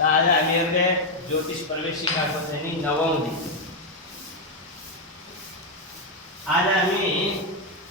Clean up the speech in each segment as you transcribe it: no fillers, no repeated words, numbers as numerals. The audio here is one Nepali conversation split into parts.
आज हामीहरूले ज्योतिष प्रवेशिकाको चाहिँ नि 9औं दिन। आज हामी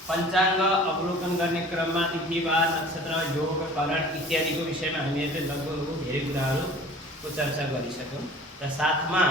पञ्चाङ्ग अवलोकन गर्ने क्रममा तिथिवार नक्षत्र योग करण इत्यादिको विषयमा हामीहरूले लगभग धेरै कुराहरूको चर्चा गरिसक्यौँ र साथमा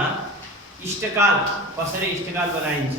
इष्टकाल कसरी इष्टकाल बनाइन्छ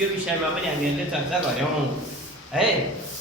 त्यो विषयमा पनि हामीहरूले चर्चा गर्यौँ है।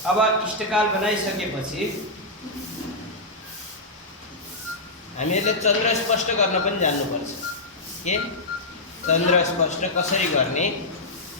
अब इष्टकाल बनाइसकेपछि हामीहरूले चन्द्र स्पष्ट गर्न पनि जान्नुपर्छ। के चन्द्र स्पष्ट कसरी गर्ने?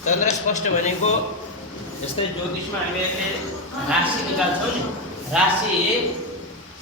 चन्द्र स्पष्ट भनेको जस्तै ज्योतिषमा हामीहरूले राशि निकाल्छौँ नि, राशि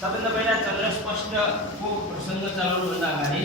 सबभन्दा पहिला चन्द्र स्पष्टको प्रसङ्ग चलाउनुभन्दा अगाडि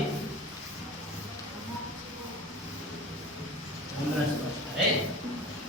चन्द्र स्पष्ट है,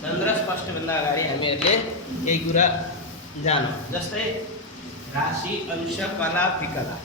चन्द्र स्पष्टभन्दा अगाडि हामीहरूले केही कुरा जानौँ। जस्तै राशि अंश कला विकला।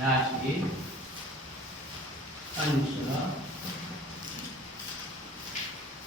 राशि अंश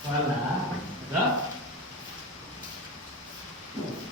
कला र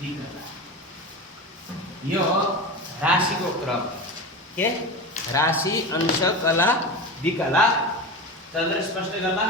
विकला यो राशिको क्रम। के राशि अंश कला विकला चन्द्र स्पष्ट गर्दा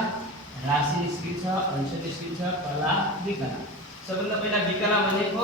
राशि निस्किन्छ, अंश निस्किन्छ, कला विकला। सबभन्दा पहिला विकला भनेको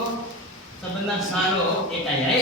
सबभन्दा सानो एकाइ है,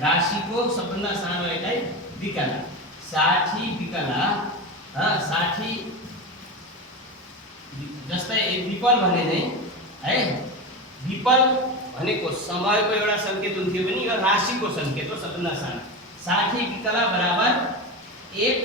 राशिको सबभन्दा सानो एकाइ विकला। 60 विकला 60 जस्तै विपल भने नै है, विपल भनेको समयको एउटा सङ्केत हुन्थ्यो भने यो राशिको सङ्केत हो सबभन्दा सानो। 60 विकला बराबर 1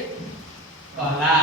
कला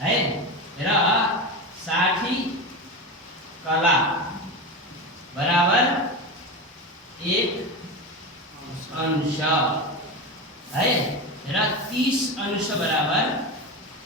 है र 60 कला बराबर 1 अंश है र 30 अंश बराबर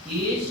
1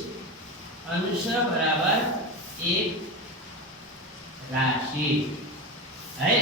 राशि है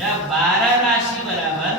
र 12 राशि बराबर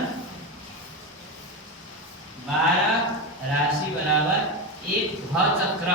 1 भचक्र।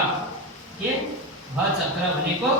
के भचक्र भनेको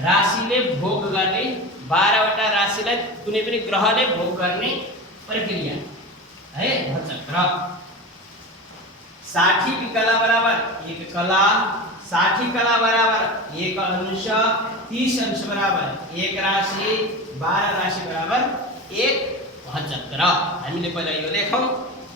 राशिले भोग गर्ने 12 वटा राशिलाई कुनै पनि ग्रहले भोग गर्ने प्रक्रिया है, भचक्र। 60 विकला बराबर 1 कला, 60 कला बराबर 1 अंश, 30 अंश बराबर 1 राशि, 12 राशि बराबर 1 भचक्र। हामीले पहिला यो लेखौँ,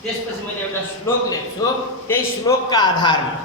त्यसपछि मैले एउटा श्लोक लेख्छु। त्यही श्लोकका आधारमा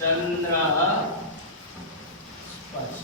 चन्द्र स्पष्ट,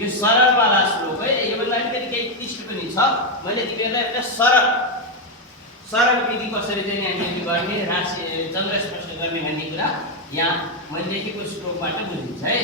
यो सरल वाला श्लोक है, योभन्दा अलिकति केही क्लिष्ट पनि छ। मैले तिमीहरूलाई एउटा सरल विधि कसरी चाहिँ हामीले गर्ने, राशि चन्द्र स्पष्ट गर्ने भन्ने कुरा यहाँ मैले लेखेको श्लोकबाट बुझिन्छ है।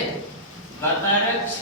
गतरक्ष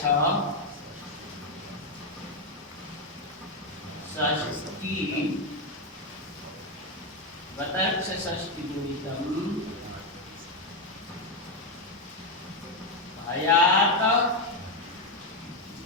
षष्ठी गुणितं भयात्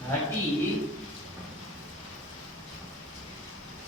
घटी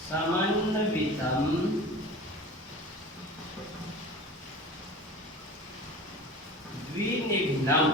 समन्वितं द्विनिघ्नं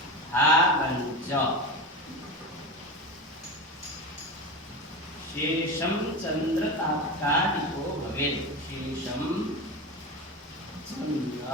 नवभागञ्च शेषं चन्द्र तात्कालिको भवेत्। शेषं चन्द्र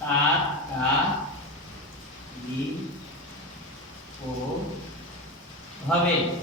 तात्कालिको भवेत्।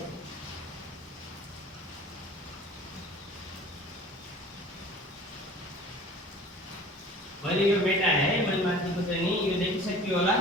मैले यो बेटा है, मैले माथिको चाहिँ नि यो देखिसक्यो होला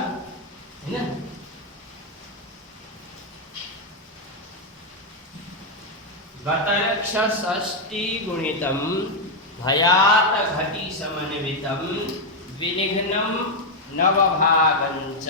हैन। गतरक्ष षष्ठी गुणितं भयात् घटी समन्वितं द्विनिघ्नं नवभागञ्च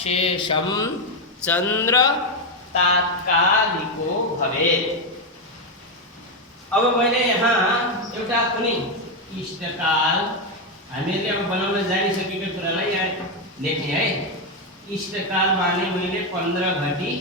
शेषं चन्द्र तात्कालिको भवेत्। अब मैले यहाँ एउटा कुनै इष्टकाल हामीहरूले अब बनाउन जानिसकेको कुरालाई यहाँ लेखेँ है। इष्टकाल माने मैले 15 घटी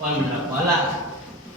15 कला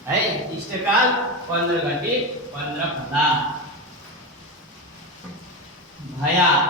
है इष्टकाल 15 घटी 15 फला भयात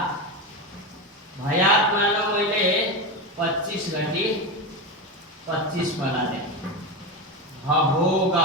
भयात मानो मैले 25 घटी 25 फला दे भभोग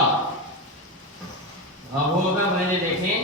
भभोग मैले देखें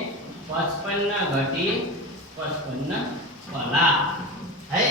55 घटी 55 फला है।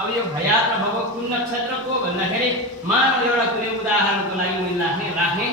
अब यो भयात र भभोग कुन नक्षत्रको भन्दाखेरि मानव एउटा कुनै उदाहरणको लागि मैले राख्ने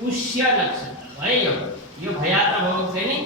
पुष्य नक्षत्र है। यो भयात र भभोग चाहिँ नि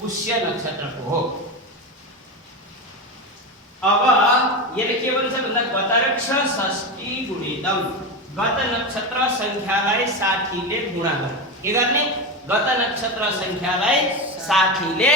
पुष्य नक्षत्रको हो। अब यसले के भन्छ भन्दा गतरक्ष षष्ठी गुणितम गत नक्षत्र संख्यालाई 60 ले गुणा गर्ने के गर्ने गत नक्षत्र संख्यालाई 60 ले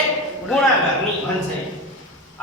गुणा गर्ने भन्छ।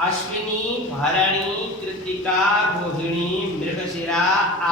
अश्विनी भरणी कृतिका रोहिणी मृगशिरा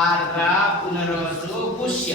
आर्द्रा पुनर्वसु पुष्य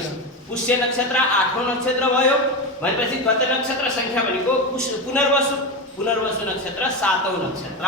पुष्य नक्षत्र 8औं नक्षत्र भयो भनेपछि गत नक्षत्र संख्या भनेको पुनर्वसु पुनर्वसु नक्षत्र 7औं नक्षत्र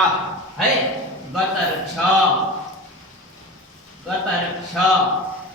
है। गतरक्ष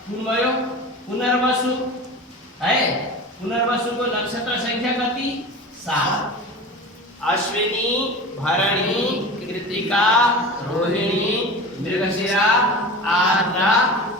कुन भयो पुनर्वसु है। पुनर्वसुको नक्षत्र संख्या कति 7 अश्विनी भरणी कृतिका रोहिणी मृगशिरा आर्द्रा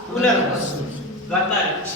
पुनर्वसु गतरक्ष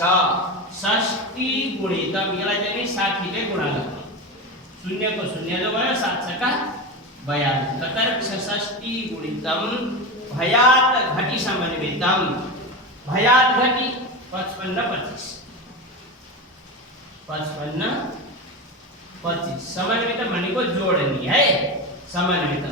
षष्ठी गुणितम यसलाई चाहिँ 60 ले गुणा गर्ने शून्यको शून्य जो भयो 7 छक्का 42 गतरक्ष षष्ठी गुणितम भयात घटी समन्वितम भयात घटी 55 25 समन्वित भनेको जोड्ने है। समन्वित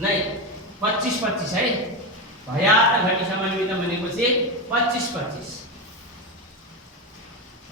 नै 25 है। भयात घटी समन्वित भनेको चाहिँ 25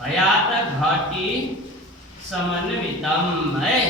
भयात घटी समन्वितम है।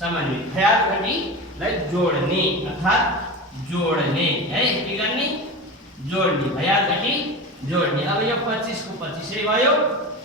समन्वित भयात घटीलाई जोड्ने अर्थात जोड्ने है के गर्ने जोड्ने भयात घटी जोड्ने। अब यो 25 को 25 भयो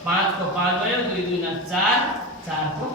5 को 5 भयो 2 2 4 4 को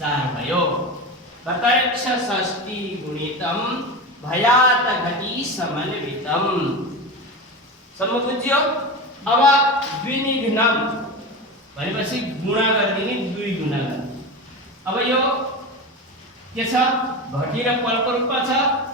4 भयो। गतरक्ष षष्ठी गुणितम भयात घटी समन्वितम सम्म बुझ्यो। अब द्विनिघ्नम भनेपछि गुणा गरिदिने 2 गुणा गर्ने। अब यो के छ घटी र पलको रूपमा छ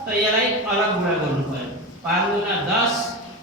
त यसलाई अलग गुणा गर्नु पर्यो। 5 गुणा 10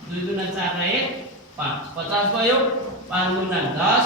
2 गुणा 4 र 1 5 50 भयो। 5 गुणा 10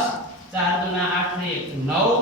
4 गुणा 8 र 1 9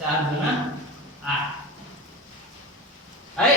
4 गुणा 8 है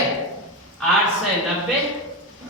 890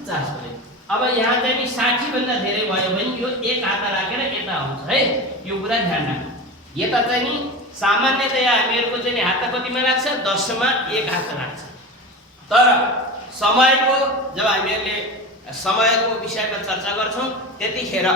50 भयो। अब यहाँ चाहिँ 60 भन्दा धेरै भयो भने यो एक हात राखेर यता आउँछ है। यो कुरा ध्यान राख्नु। यता चाहिँ नि सामान्यतया हामीहरुको चाहिँ हात कतिमा लाग्छ 10 मा एक हात लाग्छ। तर समयको जब हामीहरुले समयको विषयमा चर्चा गर्छौं त्यतिखेर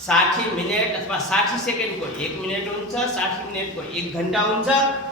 60 मिनेट अथवा 60 सेकेन्डको 1 मिनेट हुन्छ 60 मिनेटको 1 घण्टा हुन्छ।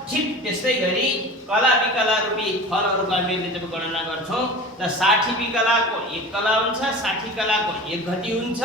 ठिक त्यस्तै गरी कला विकला रूपी फलहरुको हामीले जब गणना गर्छौं त 60 विकलाको 1 कला हुन्छ 60 कलाको 1 घटी हुन्छ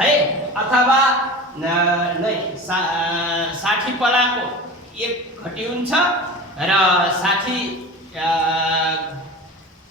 है। अथवा नै 60 पलाको 1 घटी हुन्छ र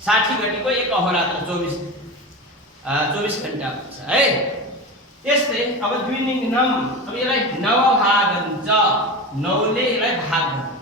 60 घटीको 1 अहोरात्र 24 घण्टा हुन्छ है। त्यस्तै अब द्विनिघ्नम अब यसलाई नवभागञ्च 9 ले यसलाई भाग गर्ने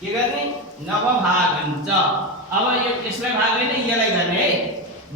के गर्ने नवभागञ्च। अब यो यसलाई भाग गर्ने यसलाई गर्ने है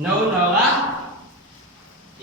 9 9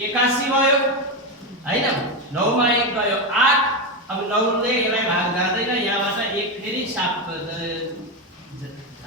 81 भयो हैन 9 मा 1 गयो 8। अब 9 ले यसलाई भाग जाँदैन यहाँबाट 1 फेरि साप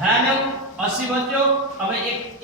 धरान्यौ 80 बच्यो। अब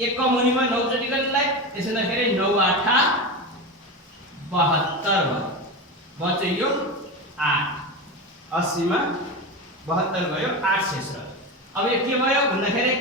1 को मुनिमा 9 चोटी गर्नलाई त्यसैले फेरि 9 8 72 बच्यो यो 8 80 मा 72 भयो 8 शेष रह्यो। अब यो के भयो भन्दाखेरि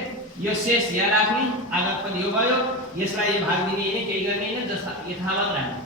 यो शेष यहाँ राख्ने आगत पनि यो भयो यसलाई यो भाग दिने हैन केही गर्ने हैन जस्ता यथावत राख्ने।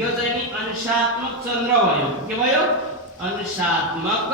यो चाहिँ नि अंशात्मक चन्द्र भयो के भयो अंशात्मक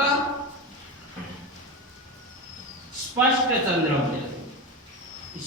स्पष्ट चन्द्र भयो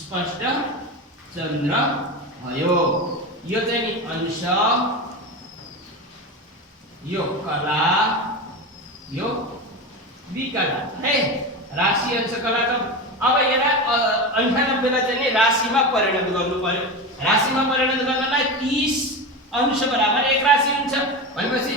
स्पष्ट चन्द्र भयो। यो चाहिँ नि अंश यो कला यो विकला है राशि अंश कला का। अब यसलाई 98 लाई चाहिँ नि राशिमा परिणत गर्नु पर्यो। राशिमा परिणत गर्नलाई 30 अंश बराबर 1 राशि हुन्छ भनेपछि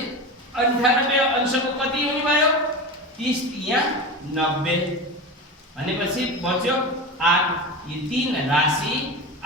98 अंशको कति हुने भयो 30 यहाँ 90 भनेपछि बच्यो 8 यो 3 राशि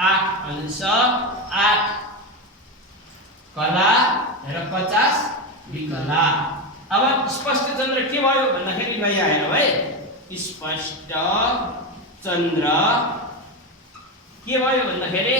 8 अंश 8 कला र 50 विकला। अब स्पष्ट चन्द्र के भयो भन्दाखेरि नयाँ आएर है स्पष्ट चन्द्र के भयो भन्दाखेरि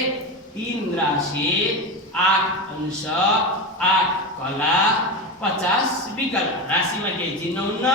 3 राशि 8 अंश 8 कला 50 विकल्प। राशिमा केही चिन्ह हुन्न,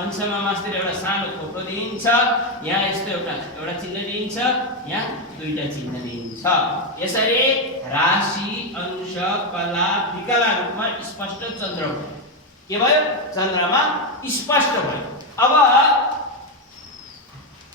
अंशमा मास्टर एउटा सानो फोटो दिन्छ, यहाँ यस्तो एउटा चिन्ह दिन्छ, यहाँ दुईटा चिन्ह दिन्छ। यसरी राशि अंश कला विकला रूपमा स्पष्ट चन्द्र भयो। के भयो चन्द्रमा स्पष्ट भयो। अब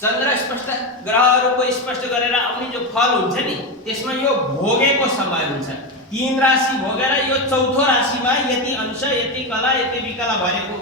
चन्द्र स्पष्ट ग्रहहरूको स्पष्ट गरेर आउने जो फल हुन्छ नि त्यसमा यो भोगेको समय हुन्छ। 3 राशि भोगेर यो चौथो राशिमा यति अंश यति कला यति विकला भएको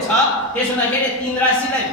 छ। त्यसो हुँदाखेरि 3 राशिलाई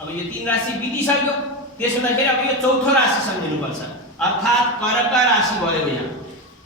अब यो 3 राशि बितिसक्यो, त्यसो हुँदाखेरि अब यो चौथो राशि सम्झिनु पर्छ, अर्थात् कर्क राशि भयो। यहाँ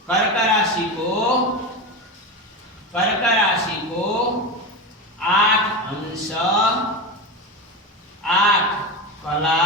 कर्क राशिको 8 अंश 8 कला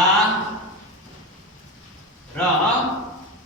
र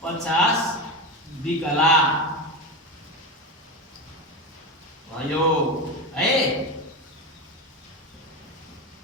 50 विकला भयो है।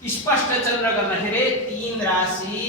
स्पष्ट चन्द्र गर्दाखेरि 3 राशि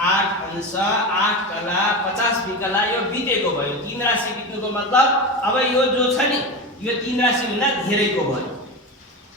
8 अंश 8 कला 50 विकला यो बितेको भयो। 3 राशि बित्नुको मतलब अब यो जो छ नि यो 3 राशि भन्दा धेरैको भयो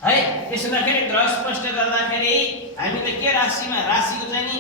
है। त्यसो हुँदाखेरि ग्रह स्पष्ट गर्दाखेरि हामीले के राशिमा राशिको चाहिँ नि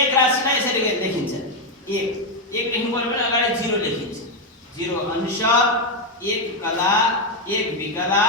1 राशिमा यसरी लेखिन्छ, 1 लेख्नु पर्यो भने अगाडि 0 लेखिन्छ, 0 अंश 1 कला 1 विकला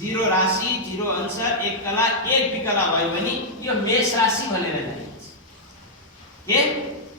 0 राशि 0 अंश 1 कला 1 विकला भयो भने यो मेष राशि भनेर लेखिन्छ। के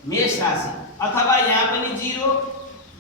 मेष राशि अथवा यहाँ पनि 0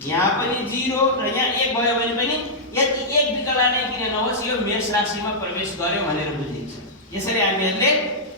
यहाँ पनि 0 र यहाँ 1 भयो भने पनि यदि 1 विकला नै किन नहोस् यो मेष राशिमा प्रवेश गर्यो भनेर बुझिन्छ। यसरी हामीहरूले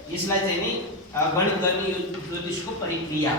यसलाई चाहिँ नि गणित गर्ने यो ज्योतिषको प्रक्रिया।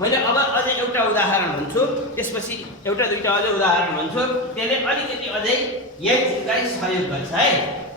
मैले अब अझै एउटा उदाहरण भन्छु, त्यसपछि एउटा दुईटा अझै उदाहरण भन्छु, त्यसले अलिकति अझै यही चिजलाई सहयोग गर्छ है।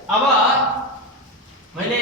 अब मैले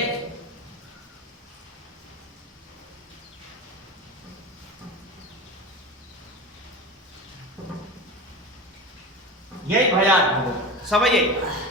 यही भइहाल्यो सबै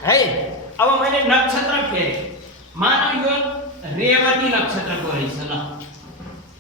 है। अब मैले नक्षत्र फेरे, मानौ यो रेवती नक्षत्रको रहेछ ल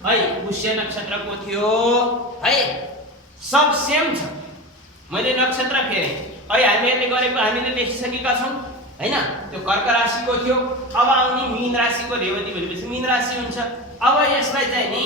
है, पुष्य नक्षत्रको थियो है, सब सेम छ। मैले नक्षत्र फेरे, अहिले हामीहरूले गरेको हामीले लेखिसकेका छौँ हैन। त्यो कर्क राशिको थियो, अब आउने मीन राशिको रेवती भनेपछि मीन राशि हुन्छ। अब यसलाई चाहिँ नि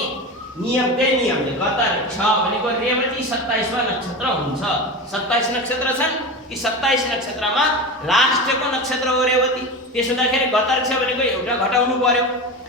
नियमले गतर्क्ष भनेको रेवती 27वां नक्षत्र हुन्छ। 27 नक्षत्र छन्, यी 27 नक्षत्रमा लास्टको नक्षत्र हो रेवती। त्यसो हुँदाखेरि गतर्क्ष भनेको एउटा घटाउनु पर्यो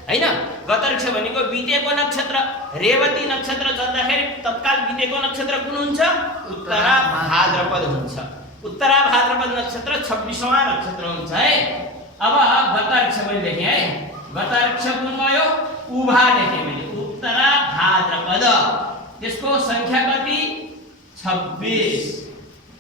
हैन। गतर्क्ष भनेको बितेको नक्षत्र, रेवती नक्षत्र चल्दाखेरि तत्काल बितेको नक्षत्र कुन हुन्छ? उत्तरा भाद्रपद हुन्छ। उत्तरा भाद्रपद नक्षत्र 26वां नक्षत्र हुन्छ है। अब गतर्क्ष मैले लेखेँ है, गतर्क्ष कुन भयो? उभा लेखेँ मैले, उत्तरा भाद्रपद, त्यसको संख्या कति? 26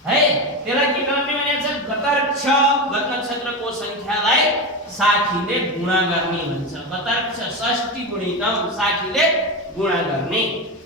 है। त्यसलाई के गर्ने भनिन्छ? गतर्क्ष गत नक्षत्रको संख्यालाई साखीले गुणा गर्ने भन्छ। गतर्क्ष षष्ठी गुणितम, साखीले गुणा गर्ने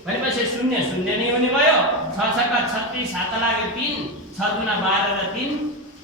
भनेपछि 0 0 नै हुने भयो। 6 6 का 36, 7 लाग्यो 3, 6 गुणा 12 र 3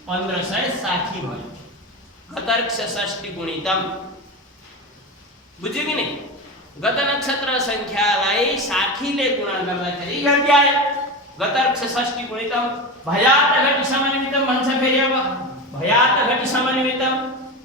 1560 भयो। गतर्क्ष षष्ठी गुणितम बुझ्यो कि नहीं? गत नक्षत्र संख्यालाई साखीले गुणा गर्दाखेरि यति आयो। गतर्क्ष षष्ठी गुणितम भयात घटी समानिमितम भन्छ। फेरि अब भयात घटी समानिमितम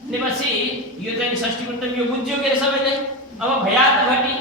भनेपछि यो चाहिँ षष्ठी गुणितम यो बुझ्यो के सबैले? अब भयात घटी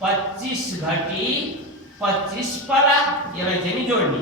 25 घटी 25 पाला, यसलाई चाहिँ नि जोड्ने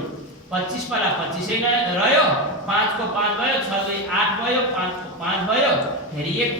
25 पाला 25 नै रह्यो, 5 को 5 भयो, 6 2 8 भयो, 5 को 5 भयो, फेरि 1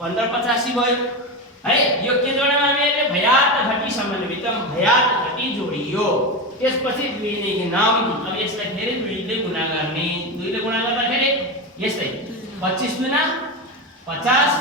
1585 भयो है। यो के जोड्यौं हामीले? भयात घटी समानिमितम, भयात घटी जोडियो। त्यसपछि 2 ले नाम, अब यसलाई फेरि 2 ले गुणा गर्ने, 2 ले गुणा गर्दाखेरि यस्तै 25 गुणा 50,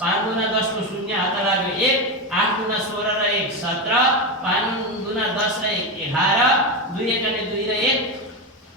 5 गुणा 10 को 0 हात लाग्यो 1, 8 दुना 16 र 1 17, 5 दुना 10 र 1 11, 2 एकाने 2 र 1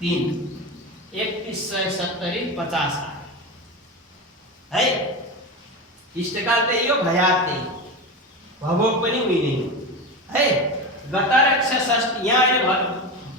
3, 3170 50 है। इष्टकाल त्यही हो, भयात त्यही, भवोक पनि उही नै हो है। गतरक्ष षष्ठी, यहाँ अहिले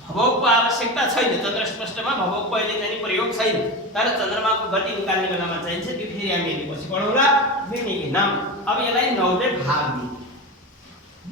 भवोकको आवश्यकता छैन, चन्द्र स्पष्टमा भवोकको अहिले चाहिँ प्रयोग छैन, तर चन्द्रमाको गति निकाल्ने बेलामा चाहिन्छ, त्यो फेरि हामी पछि पढौँला। फेरि नाम अब यसलाई 9 ले भाग दिए,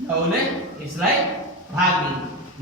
9 ले यसलाई भाग दिए,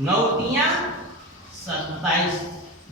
9 तिया 27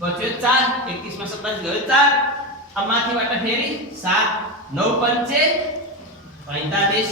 बच्यो 4, 31 मा 27 गयो 4, अब माथिबाट फेरि 7, 9 पंचे 45,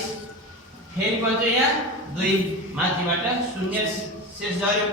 फेरि बच्यो यहाँ 2, माथिबाट 0 शेष गयो,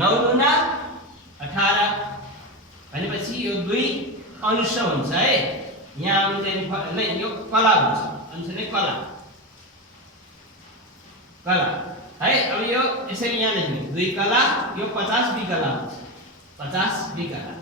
9 दुना 18 भनेपछि यो 2 अंश हुन्छ है। यहाँ आउनु चाहिँ नै यो कला हुन्छ, अंश नै कला कला है। अब यो यसरी यहाँ लेख्ने 2 कला, यो 50 विकला हुन्छ, 50 विकला,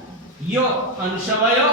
यो अंश भयो,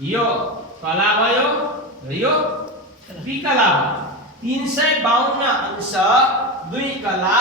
यो कला भयो र यो विकला भयो। 352 अंश 2 कला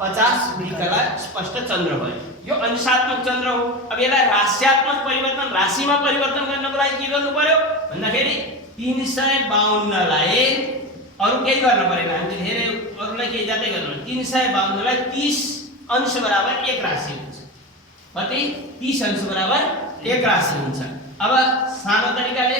50 विकला स्पष्ट चन्द्र भयो। यो अंशात्मक चन्द्र हो। अब यसलाई राशियात्मक परिवर्तन, राशिमा परिवर्तन गर्नको लागि के गर्नु पर्यो भन्दाखेरि 352 लाई अरु केही गर्न परेन, हामी धेरै अरुलाई केही जातै गर्नु, 352 लाई 30 अंश बराबर 1 राशि हुन्छ। कति? 30 अंश बराबर 1 राशि हुन्छ। अब सानो तरिकाले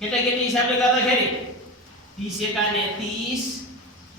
केटाकेटी हिसाबले गर्दाखेरि 30 एकाने 30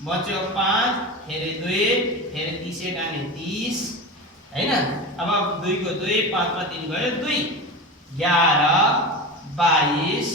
बच्यो 5, फेरि 2, फेरि 30 एकाने 30 हैन। अब 2 को 2, 5 मा 3 गयो 2, 11 22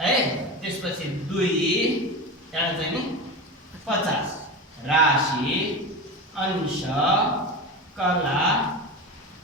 है। त्यसपछि 2 यहाँ चाहिँ नि 50 राशि अंश कला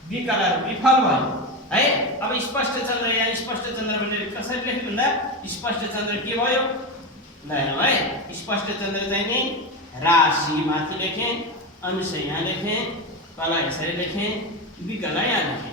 विकला विफल भयो है। अब स्पष्ट चन्द्र, यहाँ स्पष्ट चन्द्र भनेर कसरी लेख्नु भन्दा स्पष्ट चन्द्र के भयो ल है। स्पष्ट चन्द्र चाहिँ नि राशि माथि लेखे, अंश यहाँ लेखे, कला यसरी लेखे, विकला यहाँ लेखे।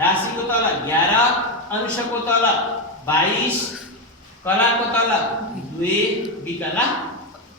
राशिको तल 11, अंशको तल 22, कलाको तल 2, विकला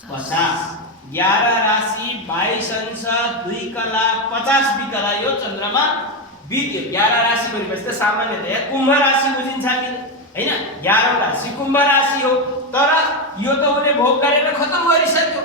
50। 11 राशि 22 अंश 2 कला 50 विकला यो चन्द्रमा बित्यो। 11 राशि भनेपछि त सामान्यतया कुम्भ राशि बुझिन्छ कि हैन। 11 राशि कुम्भ राशि हो, तर यो त उले भोग गरेर खतम गरिसक्यो।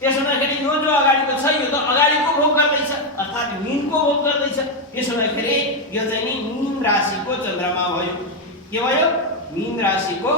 त्यसो हुँदाखेरि यो जो अगाडिको छ यो त अगाडिको भोग गर्दैछ, अर्थात् मीनको भोग गर्दैछ। त्यसो हुँदाखेरि यो चाहिँ नि मीन राशिको चन्द्रमा भयो। के भयो? मीन राशिको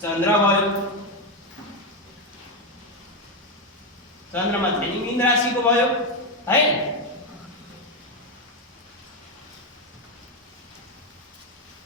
चन्द्र भयो। चन्द्रमा चाहिँ मीन राशिको भयो है।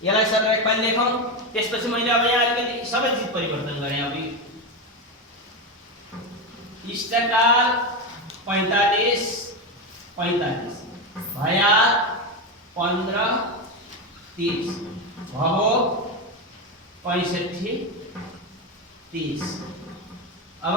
यसलाई सर एकपाल लेखौं। त्यसपछि मैले अब यहाँ अलिकति सबै चिज परिवर्तन गरे। अब इष्टकाल 45 45, भयात 15 30, भवोक 65 30। अब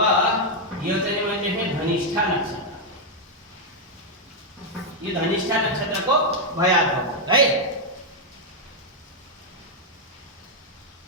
यो चाहिँ मैले लेखेँ धनिष्ठा नक्षत्र। यो धनिष्ठा नक्षत्रको भयात हो है।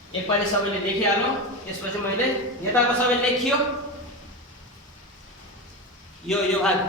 एकपालि सबैले देखिहाल्नु। त्यसपछि मैले यताको सबै लेखियो, यो भाग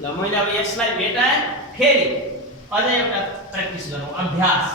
ल। मैले अब यसलाई भेटाएँ। फेरि अझै एउटा प्र्याक्टिस गरौँ, अभ्यास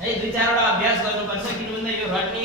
है। 2-4 वटा अभ्यास गर्नुपर्छ, किनभने यो रट्ने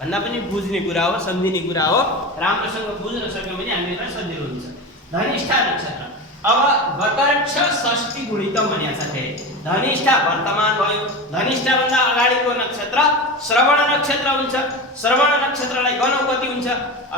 भन्दा पनि बुझ्ने कुरा हो, सम्झिने कुरा हो। राम्रोसँग बुझ्न सक्यौँ भने हामीलाई सजिलो हुन्छ। धनिष्ठा नक्षत्र। अब गतरक्ष षष्ठी गुणितम भनिएको छ। फेरि धनिष्ठा वर्तमान भयो। धनिष्ठा भन्दा अगाडिको नक्षत्र श्रवण नक्षत्र हुन्छ। श्रवण नक्षत्रलाई गणौ कति हुन्छ?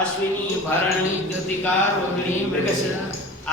अश्विनी भरणी कृतिका रोहिणी मृगशिरा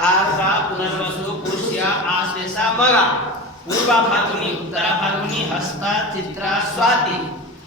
आर्द्रा पुनर्वसु पुष्य आश्लेषा मघा पूर्वा फाल्गुनी उत्तरा फाल्गुनी हस्ता चित्रा स्वाति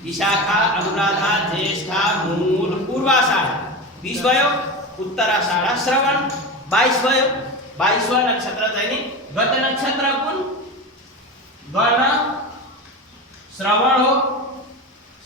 विशाखा अनुराधा ज्येष्ठा मूल पूर्वाषाढा 20 भयो। उत्तराषाढा श्रवण 22 भयो। 22वां नक्षत्र चाहिँ नि गत नक्षत्र कुन? गण श्रवण हो।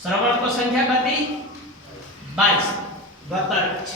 श्रवणको संख्या कति? 22। गतरक्ष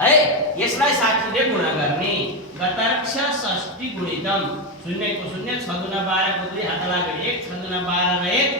है। यसलाई 60 ले गुणा गर्ने। गतरक्ष षष्ठी गुणितम 0 को 0, 6 दुना 12 को 2 हात लाग्यो 1, 6 दुना 12 र 1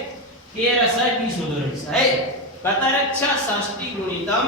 1320 हुँदो रहेछ है। गतरक्ष षष्ठी गुणितम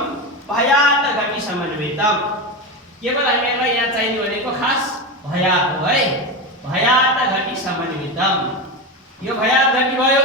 भयात घटी समन्वितम। केवल हामीलाई यहाँ चाहिने भनेको खास भयात हो है। भयात घटी समन्वितम। यो भयात घटी भयो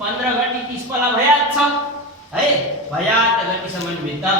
15 घटी 30 पला भयात छ है। भयात घटी समन्वितम।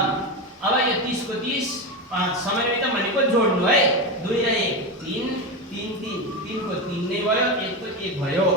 अब यो 30 को 30 5 समन्वितम भनेको जोड्नु है। 2 र 1 3 3 3 3 को 3 नै भयो 1 को 1 भयो।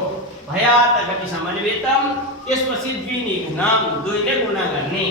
भयात घटी समन्वितम। त्यसपछि द्विनिघ्नम 2 ले गुणा गर्ने।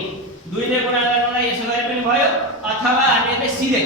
2 ले गुणा गर्नलाई यसो गरे पनि भयो अथवा हामीले सिधै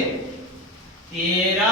13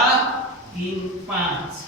3 5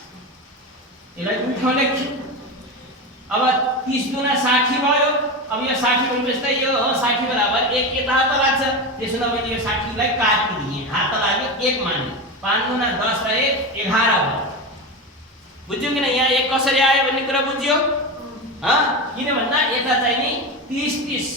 यसलाई दुई ठाउँ लेख्छु। अब 30 दुना 60 भयो। अब यो 60 भनेपछि यो 60 बराबर 1 यता हात लाग्छ। त्यसो मैले यो 60 लाई काटिदिएँ। हात लाग्यो 1 माने। 5 दुना 10 र 1 11 भयो। बुझ्यो किन यहाँ 1 कसरी आयो भन्ने कुरा बुझ्यो? किन भन्दा यता चाहिँ नि 30 30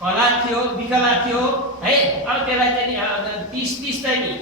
कला थियो विकला थियो है। अब त्यसलाई चाहिँ 30 30 चाहिँ नि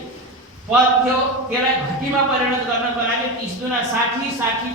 पद थियो। त्यसलाई घटीमा परिणत गर्नको लागि 30 दुना 60 60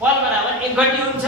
पद बराबर 1 घटी हुन्छ।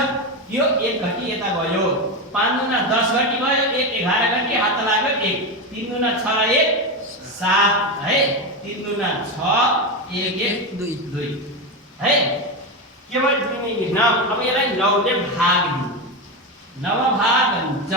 यो 1 घटी यता गयो। 5 दुना 10 घटी भयो। 1 11 घटी हात लाग्यो 1। 3 दुना 6 र 1 7 है। 3 दुना 6 1 1 2 2 है। केवल द्विनिघ्नम। अब यसलाई 9 ले भाग दिनु। 9 भाग हुन्छ।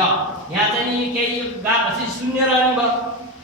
यहाँ चाहिँ नि केही गापछि शून्य रहनु भयो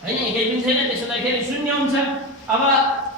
हैन। केही पनि छैन त्यसो त फेरि शून्य हुन्छ। अब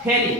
फेरि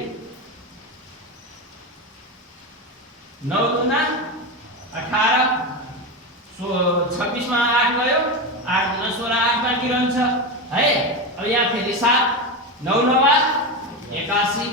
9 दुना 18 26 मा 8 गयो। 8 दुना 16 8 बाँकी रहन्छ है। अब यहाँ फेरि 7 9 9 81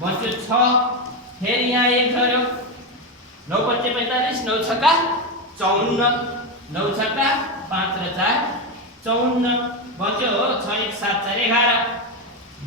बच्यो 6 फेरि यहाँ 1 गयो। 9 5 45 9 छक्का 54 9 छक्का 5 र 4 54 बच्यो 6 1 7 4 11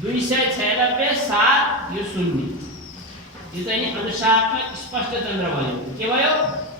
296 7 यो शून्य। यो चाहिँ नि अनुसात्मक स्पष्ट चन्द्र भयो। के भयो?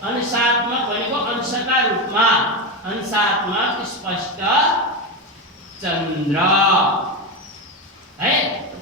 अनुसात्मक भनेको अंशका रूपमा अंशात्मक स्पष्ट चन्द्र है।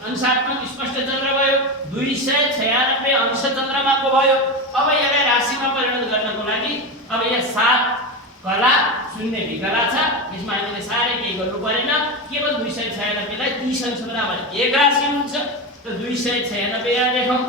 अंशात्मक स्पष्ट चन्द्र भयो। 296 अंश चन्द्रमाको भयो। अब यसलाई राशिमा परिणत गर्नको लागि अब यहाँ 7 कला 0 विकला छ। यसमा हामीले सारै केही गर्नु परेन। केवल 296 लाई 30 अंश बराबर 1 राशि हुन्छ। त 296 यहाँ लेखौं।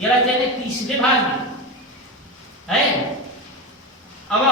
यसलाई चाहिँ 30 ले भाग दिनु है। अब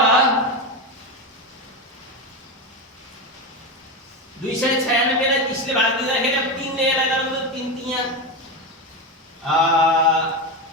296 लाई 30 ले भाग दिँदाखेरि अब 3 ले यसलाई गर्नु 3 3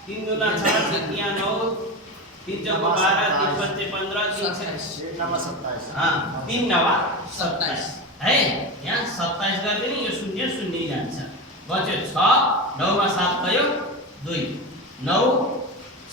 3 दुना 6 यहाँ 9 3 चौको 12 3 5 15 3 9 27 3 9 27 है। यहाँ 27 गर्दिने यो शून्य शून्य जान्छ। बच्यो 6 9 मा 7 गयो 2 9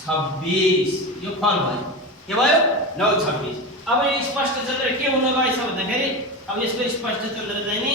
26 यो फल भयो। के भयो? 9 26। अब यो स्पष्ट चन्द्र के हुन गएछ भन्दाखेरि अब यसको स्पष्ट चन्द्र चाहिँ नि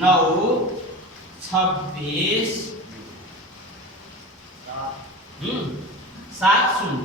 9 26 7 0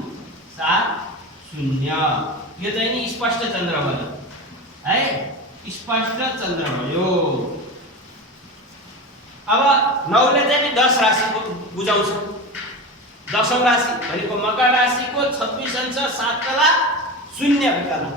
7 0 यो चाहिँ नि स्पष्ट चन्द्र भयो है। स्पष्ट चन्द्र भयो। अब 9 ले चाहिँ नि 10 राशिको बुझाउँछ। 10औं राशि भनेको मकर राशिको 26 अंश 7 कला 0 विकला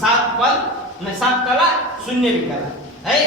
7 पल 7 कला 0 विकला है।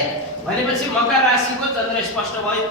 भनेपछि मकर राशिको चन्द्र स्पष्ट भयो।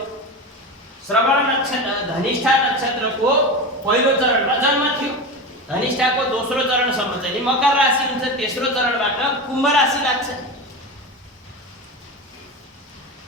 श्रवण नक्षत्र धनिष्ठा नक्षत्रको पहिलो चरणमा जन्म थियो। धनिष्ठाको दोस्रो चरणसम्म चाहिँ मकर राशि हुन्छ। तेस्रो चरणबाट कुम्भ राशि लाग्छ।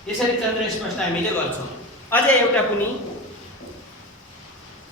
यसरी चन्द्र स्पष्ट हामीले गर्छौं। अझै एउटा कुनै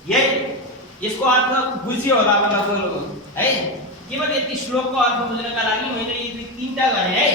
यही यसको अर्थ बुझियो होला मतलब है। केवल यति श्लोकको अर्थ बुझ्नका लागि मैले यी 3टा गरे है।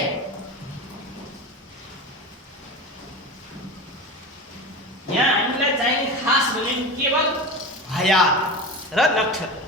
यहाँ हामीलाई चाहिने खास भनेको केवल भयात र नक्षत्र।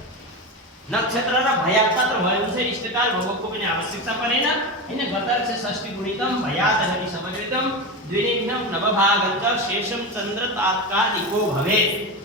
नक्षत्र र भयात मात्र भयो भने इष्टकाल भोगको पनि आवश्यकता परेन हैन। गतरक्ष षष्ठी गुणितम भयात घटी समन्वितम द्विनिघ्नम नवभागञ्च शेषम चन्द्र तात्कालिको भवे।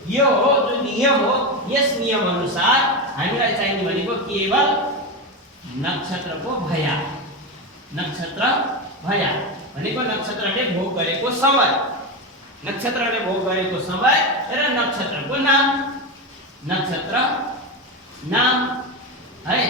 यो हो जो नियम हो। यस नियम अनुसार हामीलाई चाहिने भनेको केवल नक्षत्रको भयात। नक्षत्र भयात भनेको नक्षत्रले भोग गरेको समय, नक्षत्रले भोग गरेको समय र नक्षत्रको नाम। नक्षत्र नाम है।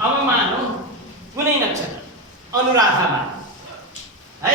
अब मानौँ कुनै नक्षत्र अनुराधा मान है,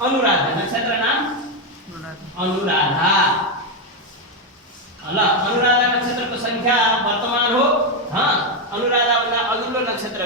अनुराधा नक्षत्र नाम अनुराधा। ल अनुराधा नक्षत्रको संख्या वर्तमान हो। अनुराधा भन्दा अघिल्लो नक्षत्र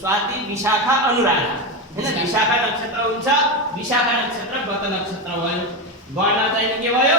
स्वाति विशाखा अनुराधा हैन। विशाखा नक्षत्र हुन्छ, विशाखा नक्षत्र गत नक्षत्र भयो, गणना चाहिँ के भयो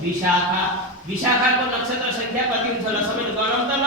विशाखा। विशाखाको नक्षत्र संख्या कति हुन्छ ल सबैले गणौँ त। ल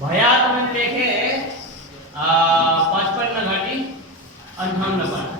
भयात मैले लेखे 55 घटी 58 पल्ट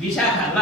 विशाखा। ल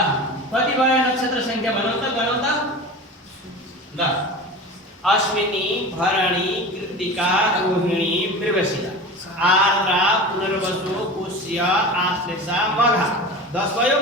कति भयो नक्षत्र संख्या भनौँ त, गणौँ त। ल अश्विनी भरणी कृत्तिका रोहिणी मृगशिरा आर्द्रा पुनर्वसु पुष्य आश्लेषा मघा 10 भयो।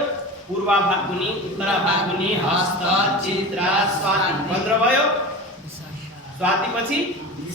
पूर्वा फाल्गुनी उत्तरा फाल्गुनी हस्त चित्रा स्वाति 15 भयो। स्वाति पछि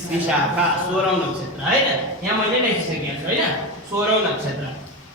विशाखा 16औं नक्षत्र हैन। यहाँ मैले लेखिसकेको छु हैन 16औं नक्षत्र।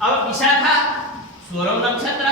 अब विशाखा 16औं नक्षत्र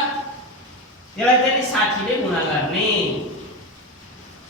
त्यसलाई चाहिँ 60 ले गुणा गर्ने।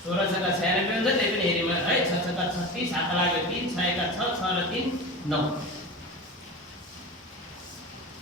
16 छका 96 हुन्छ, त्यही पनि हेरिमा है। 6 छका 36, 7 लाग्यो 3, 6 का 6, 6 र 3 9।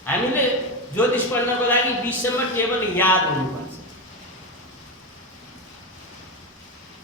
हामीले ज्योतिष पढ्नको लागि 20 सम्म टेबल याद हुनुपर्छ।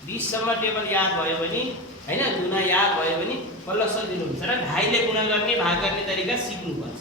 20 सम्म टेबल याद भयो भने हैन, गुणा याद भयो भने बल्ल सजिलो हुन्छ र ढाईले गुणा गर्ने भाग गर्ने तरिका सिक्नुपर्छ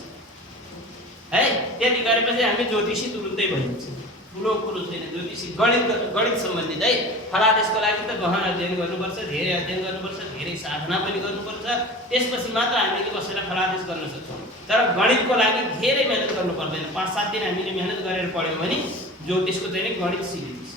है। त्यति गरेपछि हामी ज्योतिषी तुरुन्तै भइन्छ। ठुलो कुरो छैन ज्योतिषी। गणित सम्बन्धित है। फलादेशको लागि त गहन अध्ययन गर्नुपर्छ, धेरै अध्ययन गर्नुपर्छ, धेरै साधना पनि गर्नुपर्छ, त्यसपछि मात्र हामीले बसेर फलादेश गर्न सक्छौँ। तर गणितको लागि धेरै मेहनत गर्नु पर्दैन। 5-7 दिन हामीले मेहनत गरेर पढ्यौँ भने ज्योतिषको चाहिँ गणित सिकिन्छ।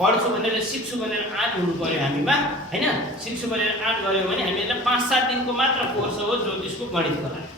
पढ्छु भनेर सिक्छु भनेर आँट हुनु पर्यो हामीमा हैन। सिक्छु भनेर आँट गर्यो भने हामीलाई 5-7 दिनको मात्र कोर्स हो ज्योतिषको गणितको लागि।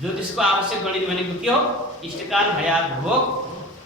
ज्योतिषको आवश्यक गणित भनेको के हो? इष्टकाल भयात भोग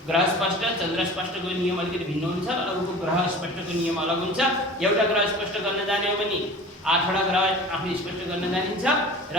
ग्रह स्पष्ट चन्द्र स्पष्टको नियम अलिकति भिन्न हुन्छ, अरूको ग्रह स्पष्टको नियम अलग हुन्छ। एउटा ग्रह स्पष्ट गर्न जाने हो भने 8वटा ग्रह आफै स्पष्ट गर्न जानिन्छ र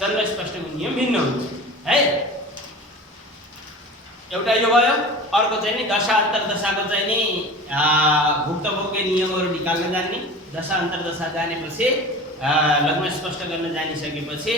चन्द्र स्पष्टको नियम भिन्न हुन्छ है। एउटा यो भयो। अर्को चाहिँ नि दशा अन्तर्दशाको चाहिँ नि भुक्त भोगको नियमहरू निकाल्न जान्ने। दशा अन्तर्दशा जानेपछि लग्न स्पष्ट गर्न जानिसकेपछि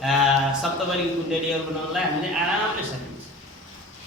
सप्तवर्गी कुण्डलीहरू बनाउनलाई हामीले आरामले सकिन्छ।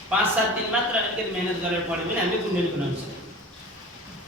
5-7 दिन मात्र अलिकति मेहनत गरेर पढ्यो भने हामीले कुण्डली बनाउन सक्छौँ।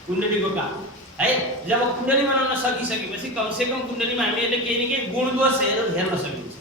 कुण्डलीको काम है। जब कुण्डली बनाउन सकिसकेपछि कमसेकम कुण्डलीमा हामीले केही न केही गुण दोषहरू हेर्न सकिन्छ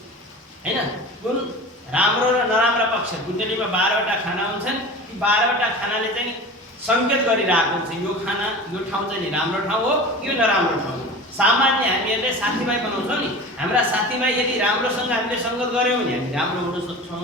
हैन। कुन राम्रो र नराम्रो पक्ष कुण्डलीमा 12वटा खाना हुन्छन्। ती 12वटा खानाले चाहिँ सङ्केत गरिरहेको हुन्छ यो खाना यो ठाउँ चाहिँ नि राम्रो ठाउँ हो, यो नराम्रो ठाउँ हो। सामान्य हामीहरूले साथीभाइ बनाउँछौँ नि, हाम्रा साथीभाइ यदि राम्रोसँग हामीले सङ्गत गऱ्यौँ भने हामी राम्रो हुन सक्छौँ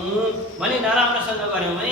भने नराम्रोसँग गऱ्यौँ भने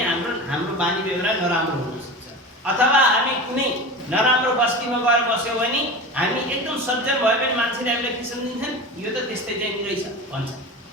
हाम्रो बानी व्यवहार नराम्रो हुन सक्छ। अथवा हामी कुनै नराम्रो बस्तीमा गएर बस्यौँ भने हामी एकदम सज्जन भए पनि मान्छेले हामीलाई के सम्झिन्छन्, यो त त्यस्तै चाहिँ रहेछ भन्छ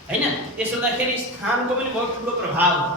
हैन। त्यसो हुँदाखेरि स्थानको पनि बहुत ठुलो प्रभाव हो।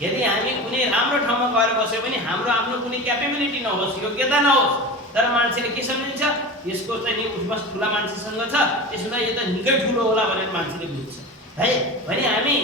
यदि हामी कुनै राम्रो ठाउँमा गएर बस्यौँ भने हाम्रो आफ्नो कुनै क्यापेबिलिटी नहोस्, योग्यता नहोस्, तर मान्छेले के सम्झिन्छ यसको चाहिँ नि उठबस ठुला मान्छेसँग छ, त्यसो हुँदा यो त निकै ठुलो होला भनेर मान्छेले बुझ्छ है। भने हामी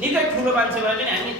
निकै ठुलो मान्छे भए पनि हामी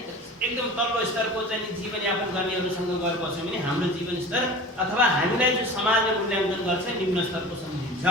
एकदम तल्लो स्तरको चाहिँ नि जीवनयापन गर्नेहरूसँग गएर बस्यौँ भने हाम्रो जीवन स्तर अथवा हामीलाई जो समाजले मूल्याङ्कन गर्छ निम्न स्तरको सम्झिन्छ।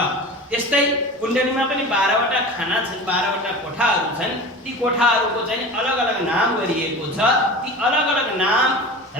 त्यस्तै कुण्डलीमा पनि 12वटा खाना छन्, 12वटा कोठाहरू छन्। ती कोठाहरूको चाहिँ अलग अलग नाम गरिएको छ। ती अलग अलग नाम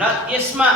र यसमा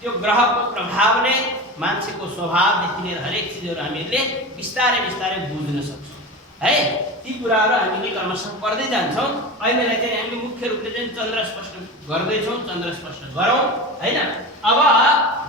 त्यो ग्रहको प्रभावले मान्छेको स्वभावदेखि लिएर हरेक चिजहरू हामीले बिस्तारै बिस्तारै बुझ्न सक्छौँ है। ती कुराहरू हामीले क्रमशः पढ्दै जान्छौँ। अहिलेलाई चाहिँ हामीले मुख्य रूपले चाहिँ चन्द्र स्पष्ट गर्दैछौँ, चन्द्र स्पष्ट गरौँ हैन। अब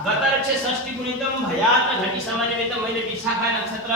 गतरक्ष षष्ठी गुणितम भयात घटी समानिमित्त मैले विशाखा नक्षत्र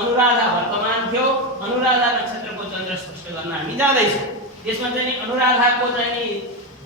अनुराधा वर्तमान थियो, अनुराधा नक्षत्रको चन्द्र स्पष्ट गर्न हामी जाँदैछौँ। त्यसमा चाहिँ अनुराधाको चाहिँ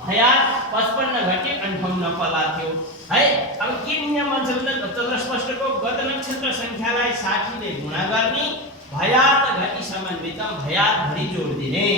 भयात 55 घटी 58 पला थियो है। अब के नियम भन्छ भन्दा चन्द्र स्पष्टको गत नक्षत्र संख्यालाई 60 ले गुणा गर्ने, भयात घटी समन्वित भयात घडी जोड दिने।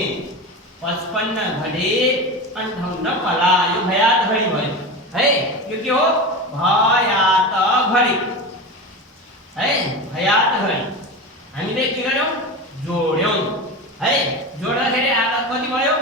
55 घडी 58 पला यो भयात घडी भयो है। यो के हो? भयात घडी है। भयात घडी हामीले के गर्यौं? जोड्यौं है। जोड्दाखेरि आधा कति भयो?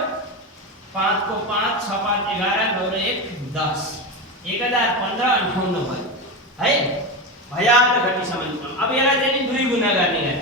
5 को 5 6 5 11 9 र 1 10 1015 58 भयो है भयार्थ घटी समान क्रम। अब यसलाई चाहिँ नि 2 गुणा गर्ने गरे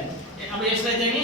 अब यसलाई चाहिँ नि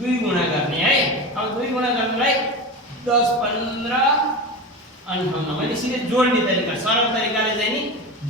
2 गुणा गर्ने है। अब 2 गुणा गर्नलाई 10 15 58 मैले सिधै जोड्ने तरिका सरल तरिकाले चाहिँ नि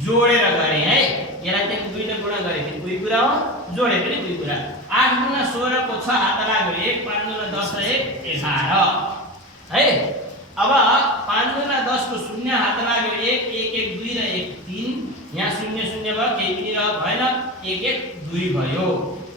जोडेर गरे है। यसलाई चाहिँ 2 ले गुणा गरे पनि कोही कुरा हो जोडे पनि कोही कुरा। 8 गुणा 16 को 6 हात लाग्यो 1 5 गुणा 10 1 11 है। अब 5 गुणा 10 को 0 हात लाग्यो 1 1 1 2 र 1 3 यहाँ 0 0 भयो केही पनि रह भएन 1 1 2 भयो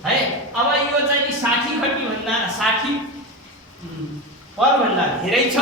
है। अब यो चाहिँ नि 60 घटी भन्दा 60 पल भन्दा धेरै छ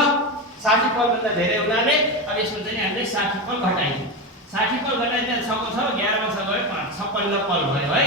60 पल भन्दा धेरै हुनाले अब यसमा चाहिँ हामीले 60 पल घटाइदियौ 60 पल घटाइदिँदा 6 को 6 11 मा 6 गयो 56 पल भयो है।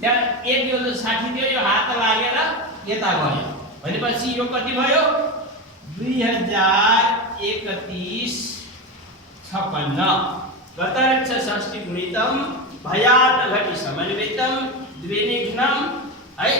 त्यहाँ एक यो 60 थियो यो हात लागेर यता गयो भनेपछि यो कति भयो 2031 56 गतरक्ष षष्ठी गुणितम भयार्थ घटी समन्वितम द्विनिघ्नम है।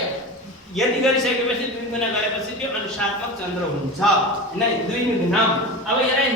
यदि गरिसकेपछि 2 गुणा गरेपछि त्यो अनुसात्मक चन्द्र हुन्छ हैन 2निघ्नम। अब यसलाई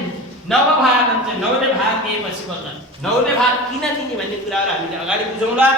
नवभाग हुन्छ 9 ले भाग दिएपछि बल्ल 9 ले भाग किन दिने भन्ने कुराहरु हामीले अगाडि बुझौँला।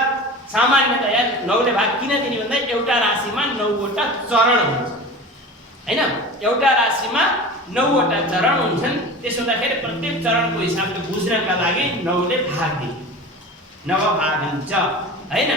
सामान्यतया 9 ले भाग किन दिने भन्दा एउटा राशिमा 9 वटा चरण हुन्छ हैन। एउटा राशिमा 9 वटा चरण हुन्छन् त्यसो हुँदाखेरि प्रत्येक चरणको हिसाबले बुझ्नका लागि 9 ले भाग दिने नवभाग हुन्छ हैन।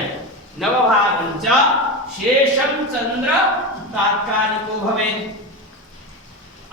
नवभाग हुन्छ शेषम चन्द्र तात्कालिको भवेत्।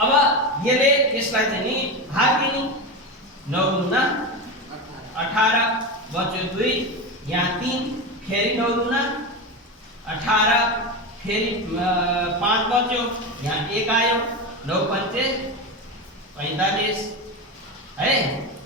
अब यसले यसलाई चाहिँ नि भाग दिने 9 गुणा 18 बच्यो 2 यहाँ 3 फेरि 9 गुणा 18 फेरि 5 बच्यो यहाँ 1 आयो 9 5 45 है।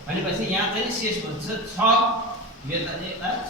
भनेपछि यहाँ चाहिँ शेष बन्छ 6 यो त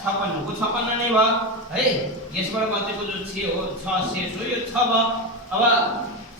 56 को 56 नै भयो है। यसबाट बचेको जो 6 हो 6 शेष हो यो 6 भयो। अब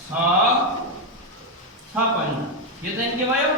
6 56 यो चाहिँ के भयो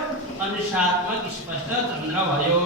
अनुसात्मक स्पष्ट चन्द्र भयो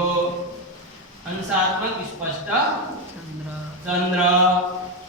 अनुसात्मक स्पष्ट चन्द्र।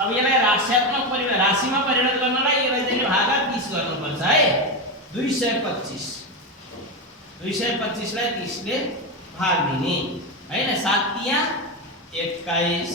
अब यसलाई राशियात्मक परिणाम राशिमा परिणत गर्नलाई यसलाई चाहिँ भागा 30 गर्नुपर्छ है 225 लाई 30 ले भाग दिने हैन। 7 तिया 21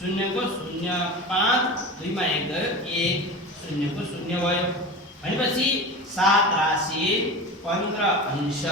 0 को 0 5 2 मा 1 गयो 1 0 को 0 भयो भनेपछि 7 राशि 15 अंश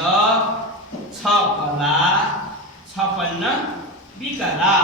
6 कला 56 विकला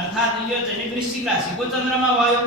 अर्थात यो चाहिँ वृश्चिक राशिको चन्द्रमा भयो।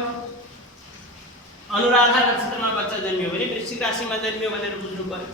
अनुराधा नक्षत्रमा बच्चा जन्मियो भने वृश्चिक राशिमा जन्मियो भनेर बुझ्नु पर्यो।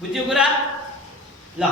बुझ्यो कुरा ल।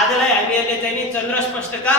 आजलाई हामीहरुले चाहिँ नि चन्द्र स्पष्टका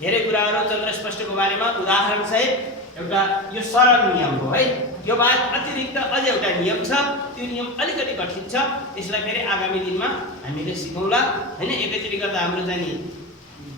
धेरै कुराहरु चन्द्र स्पष्टको बारेमा उदाहरण सहित एउटा यो सरल नियम हो है। यो बाहेक अतिरिक्त अझै एउटा नियम छ त्यो नियम अलिकति कठिन छ त्यसलाई फेरि आगामी दिनमा हामीले सिकौँला हैन। एकैचोटी गर्दा हाम्रो चाहिँ नि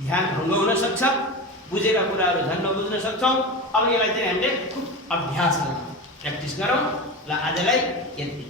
ध्यान भङ्ग हुन सक्छ बुझेका कुराहरु झन् नबुझ्न सक्छौं। अब यसलाई चाहिँ हामीले खूब अभ्यास गरौँ प्र्याक्टिस गरौँ। ल आजलाई यति।